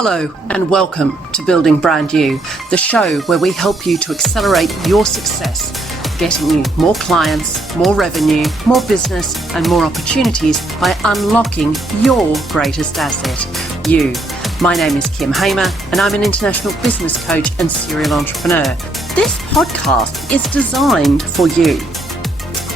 Hello and welcome to Building Brand You, the show where we help you to accelerate your success, getting you more clients, more revenue, more business and more opportunities by unlocking your greatest asset, you. My name is Kim Hamer and I'm an international business coach and serial entrepreneur. This podcast is designed for you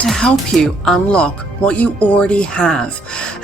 to help you unlock what you already have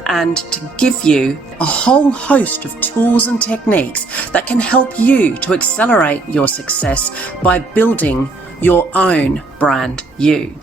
and to give you a whole host of tools and techniques that can help you to accelerate your success by building your own brand you.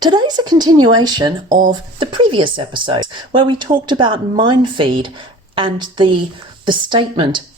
Today's a continuation of the previous episode where we talked about mind feed and the statement,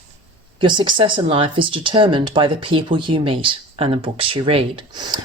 your success in life is determined by the people you meet and the books you read.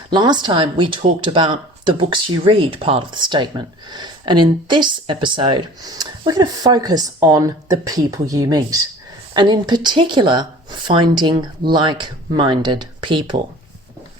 Last time we talked about the books you read part of the statement. And in this episode, we're going to focus on the people you meet, and in particular, finding like-minded people.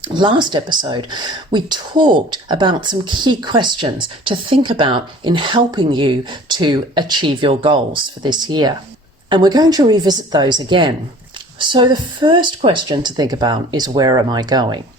Last episode, we talked about some key questions to think about in helping you to achieve your goals for this year. And we're going to revisit those again. So the first question to think about is, where am I going?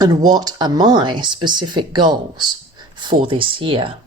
And what are my specific goals for this year?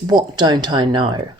What don't I know?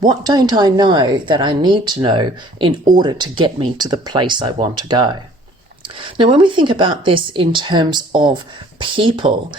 What don't I know that I need to know in order to get me to the place I want to go? Now, when we think about this in terms of people,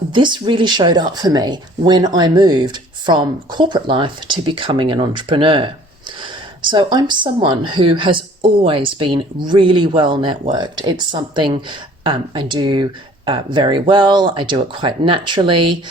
this really showed up for me when I moved from corporate life to becoming an entrepreneur. So I'm someone who has always been really well networked. It's something I do very well. I do it quite naturally.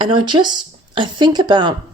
And I think about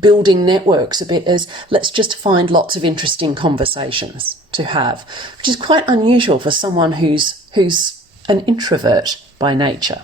building networks a bit as let's just find lots of interesting conversations to have, which is quite unusual for someone who's an introvert by nature.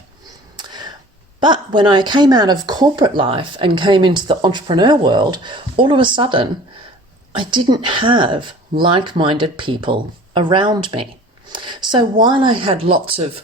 But when I came out of corporate life and came into the entrepreneur world, all of a sudden, I didn't have like-minded people around me. So while I had lots of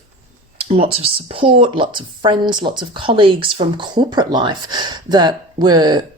support, lots of friends, lots of colleagues from corporate life that were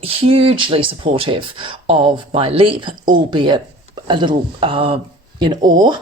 hugely supportive of my leap, albeit a little in awe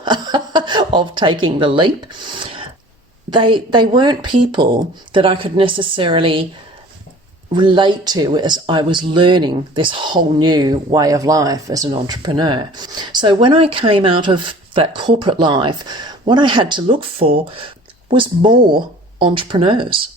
of taking the leap, they weren't people that I could necessarily relate to as I was learning this whole new way of life as an entrepreneur. So when I came out of that corporate life, what I had to look for was more entrepreneurs.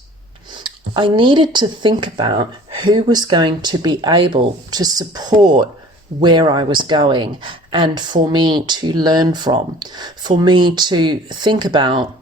I needed to think about who was going to be able to support where I was going and for me to learn from, for me to think about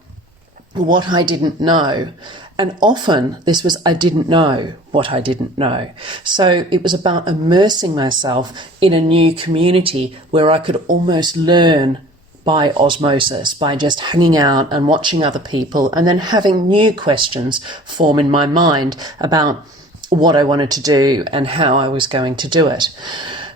what I didn't know. And often this was, I didn't know what I didn't know. So it was about immersing myself in a new community where I could almost learn by osmosis, by just hanging out and watching other people and then having new questions form in my mind about what I wanted to do and how I was going to do it.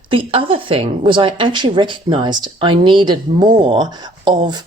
The other thing was I actually recognized I needed more of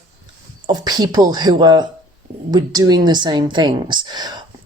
people who were doing the same things.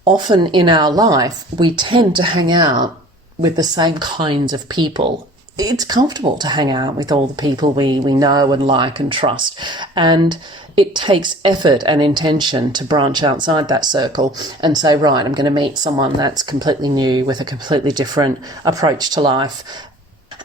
Often in our life, we tend to hang out with the same kinds of people. It's comfortable to hang out with all the people we know and like and trust. And it takes effort and intention to branch outside that circle and say, right, I'm going to meet someone that's completely new with a completely different approach to life.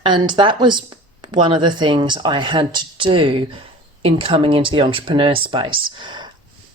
And that was one of the things I had to do in coming into the entrepreneur space.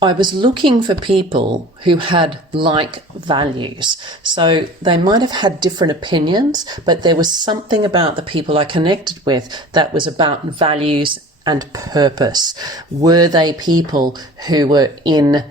I was looking for people who had like values. So they might have had different opinions, but there was something about the people I connected with that was about values and purpose. Were they people who were in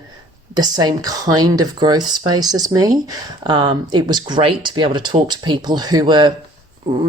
the same kind of growth space as me? It was great to be able to talk to people who were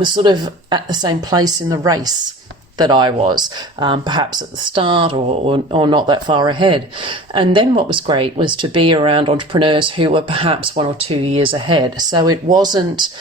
sort of at the same place in the race that I was, perhaps at the start or not that far ahead. And then what was great was to be around entrepreneurs who were perhaps 1 or 2 years ahead. So it wasn't,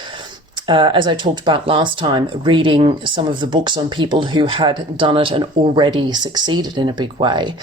as I talked about last time, reading some of the books on people who had done it and already succeeded in a big way.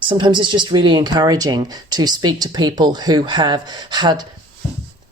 Sometimes it's just really encouraging to speak to people who have had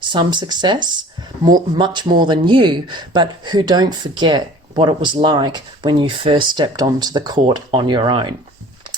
some success, much more than you, but who don't forget what it was like when you first stepped onto the court on your own.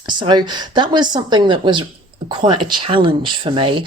So that was something that was quite a challenge for me,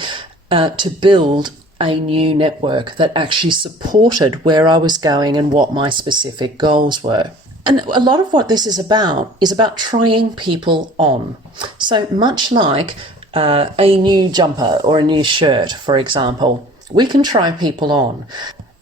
to build a new network that actually supported where I was going and what my specific goals were. And a lot of what this is about trying people on. So much like a new jumper or a new shirt, for example, we can try people on.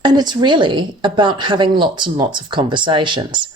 And it's really about having lots and lots of conversations.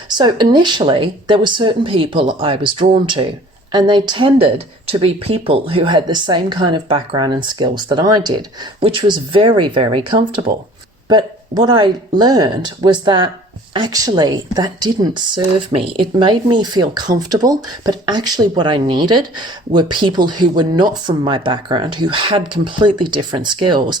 So initially, there were certain people I was drawn to, and they tended to be people who had the same kind of background and skills that I did, which was very, very comfortable. But what I learned was that actually that didn't serve me. It made me feel comfortable, but actually what I needed were people who were not from my background, who had completely different skills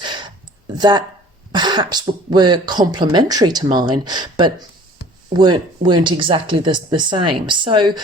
that perhaps were complementary to mine, but weren't exactly the same. So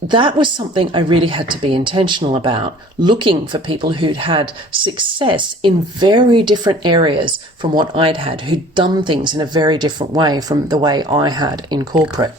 that was something I really had to be intentional about, looking for people who'd had success in very different areas from what I'd had, who'd done things in a very different way from the way I had in corporate.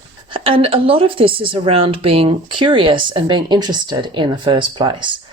And a lot of this is around being curious and being interested in the first place.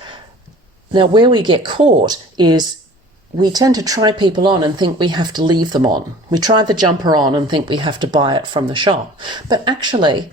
Now, where we get caught is we tend to try people on and think we have to leave them on. We try the jumper on and think we have to buy it from the shop. But actually,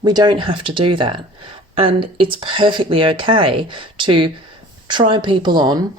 we don't have to do that. And it's perfectly okay to try people on,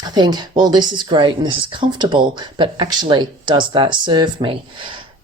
think, well, this is great and this is comfortable, but actually, does that serve me?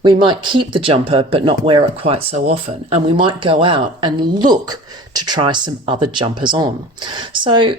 We might keep the jumper but not wear it quite so often. And we might go out and look to try some other jumpers on. So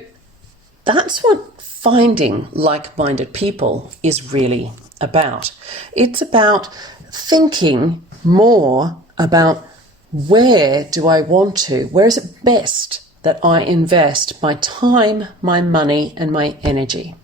that's what finding like-minded people is really about. It's about thinking more about where do I want to, where is it best that I invest my time, my money, and my energy?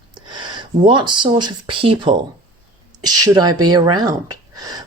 What sort of people should I be around?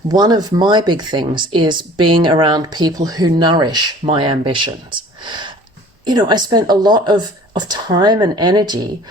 One of my big things is being around people who nourish my ambitions. You know, I spent a lot of time and energy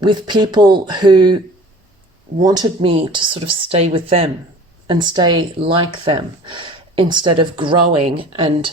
with people who wanted me to sort of stay with them and stay like them instead of growing and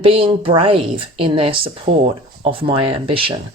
being brave in their support of my ambition.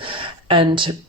And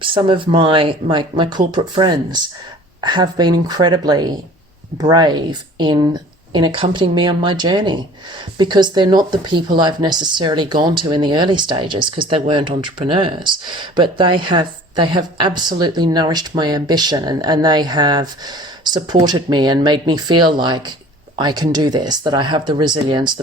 some of my corporate friends have been incredibly brave in accompanying me on my journey, because they're not the people I've necessarily gone to in the early stages because they weren't entrepreneurs, but they have absolutely nourished my ambition, and they have supported me and made me feel like I can do this, that I have the resilience, the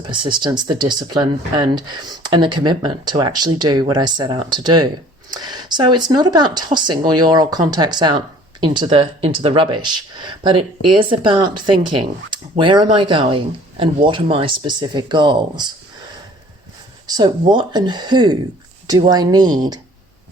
persistence, the discipline, and the commitment to actually do what I set out to do. So it's not about tossing all your old contacts out into the rubbish, but it is about thinking, where am I going and what are my specific goals? So what and who do I need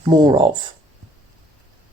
more of?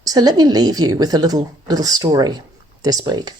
So let me leave you with a little story this week.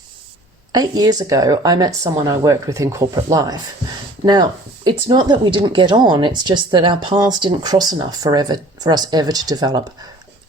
8 years ago, I met someone I worked with in corporate life. Now, it's not that we didn't get on, it's just that our paths didn't cross enough for us ever to develop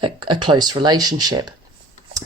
a close relationship.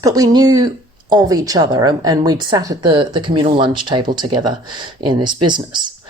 But we knew of each other, and we'd sat at the communal lunch table together in this business.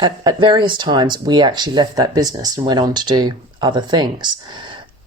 At various times, we actually left that business and went on to do other things.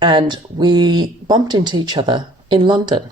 And we bumped into each other in London.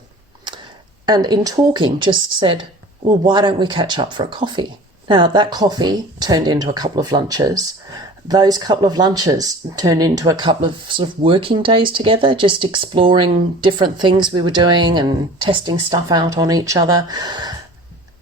And in talking, just said, well, why don't we catch up for a coffee? Now, that coffee turned into a couple of lunches. Those couple of lunches turned into a couple of sort of working days together, just exploring different things we were doing and testing stuff out on each other.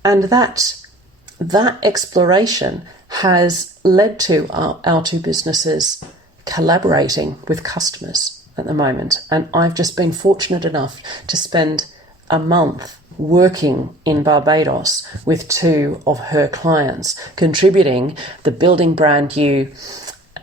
And that exploration has led to our two businesses collaborating with customers at the moment. And I've just been fortunate enough to spend a month working in Barbados with two of her clients, contributing the Building Brand New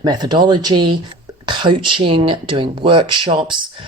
methodology, coaching, doing workshops,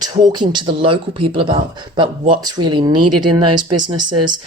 talking to the local people about what's really needed in those businesses.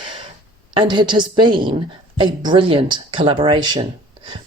And it has been a brilliant collaboration.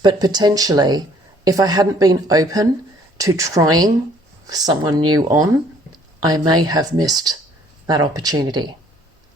But potentially, if I hadn't been open to trying someone new on, I may have missed that opportunity.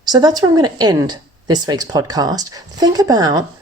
So that's where I'm going to end this week's podcast, think about,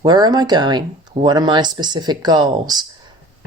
where am I going? What are my specific goals?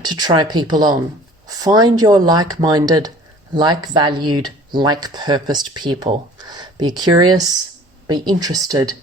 To try people on. Find your like-minded, like-valued, like-purposed people. Be curious, be interested,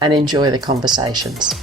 and enjoy the conversations.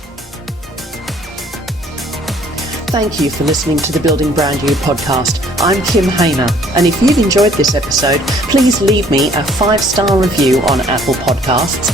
Thank you for listening to the Building Brand You podcast. I'm Kim Hamer, and if you've enjoyed this episode, please leave me a 5-star review on Apple Podcasts.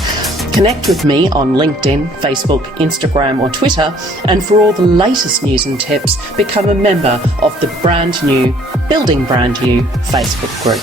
Connect with me on LinkedIn, Facebook, Instagram, or Twitter, and for all the latest news and tips, become a member of the brand new Building Brand You Facebook group.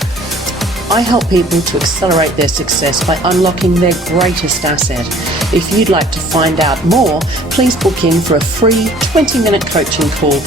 I help people to accelerate their success by unlocking their greatest asset. If you'd like to find out more, please book in for a free 20-minute coaching call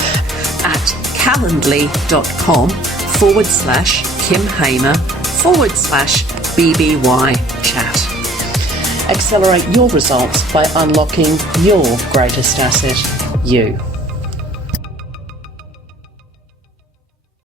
at calendly.com/Kim Hamer/BBY chat. Accelerate your results by unlocking your greatest asset, you.